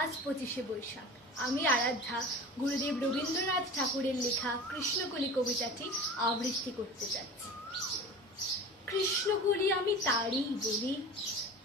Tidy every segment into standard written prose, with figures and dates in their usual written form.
আজ 25শে বৈশাখ। আমি আরাধ্যা গুরুদেব রবীন্দ্রনাথ ঠাকুরের লেখা কৃষ্ণকলি কবিতাটি আবৃত্তি করতে যাচ্ছি। কৃষ্ণকলি আমি তারই বলি,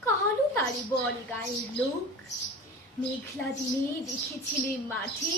কালো তারি বল গায়ের লোক। মেঘলা দিনে দেখেছিলেন মাঠে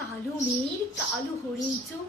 কালো মেঘ কালো হরিণ চোখ।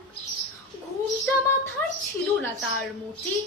ঘুমটা মাথায় ছিল না তার মোটে,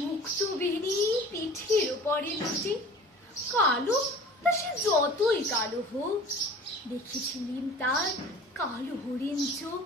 মুক্ত বেনি পিঠের ওপরে লুটে। কালো তা সে যতই কালো হোক, দেখেছিলেন তার কালো হরিণ চোখ।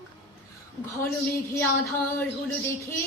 ঘন মেঘে আধার হলো দেখে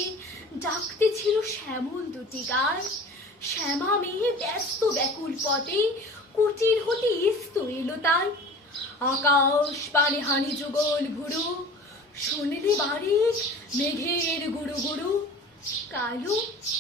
ডাকতে ছিল শ্যামল দুটি গায়। শ্যামা মেয়ে ব্যস্ত ব্যাকুল পথে কুটির হতে এস্ত এলো তাই। আকাশ পানে হানি যুগল ভুরু, শুনলে বারিক মেঘের গুরু গুরু। কালো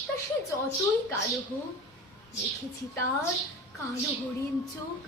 তা সে যতই কালো হোক, দেখেছি তার কালো হরিণ চোখ।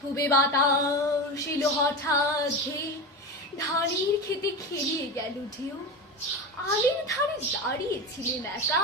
পুবে বাতাস এলো হঠাৎ ধেয়ে, ধানের খেতে খেলিয়ে গেল ঢেউ। আলের ধারে দাঁড়িয়েছিলেন একা,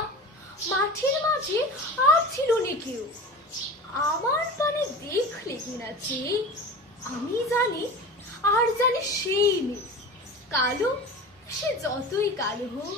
মাঠের মাঝে আর ছিল না কেউ। আমার পানে দেখলে কিনা চেয়ে, আমি জানি আর জানি সেই মেয়ে। কালো সে যতই কালো হোক,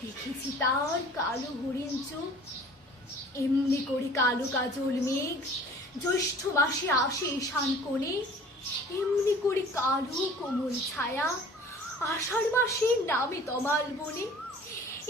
দেখেছি তার কালো হরিণ চোখ। এমনি করে কালো কাজল মেঘ জ্যৈষ্ঠ মাসে আসে ঈশান কোণে। এমনি করে কালো কোমল ছায়া আষাঢ় মাসে নামে তমাল বনে।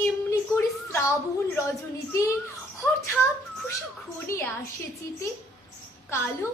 এমনি করে শ্রাবণ রজনীতে হঠাৎ খুশি ঘনিয়ে আসে চিতে। কালো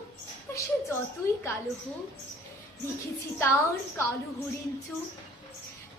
সে যতই কালো হোক, দেখেছি তার কালো হরিণ চোখ।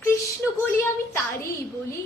কৃষ্ণকলি আমি তারই বলি,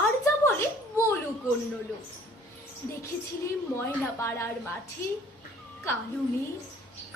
আর যা বলে বলুক অন্য লোক। দেখেছিলেন ময়না পাড়ার মাঠে কালো মেঘ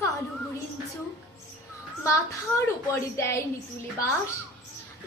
কালো হরিণ চোখ। মাথার উপরে দেয়নি তুলে বাস,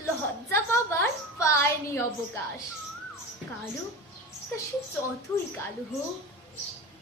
লজ্জা পাবার পায়নি অবকাশ। কালো তা সে যতই কালো হোক,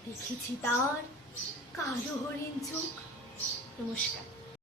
দেখেছি তার কালো হরিণ চোখ। নমস্কার।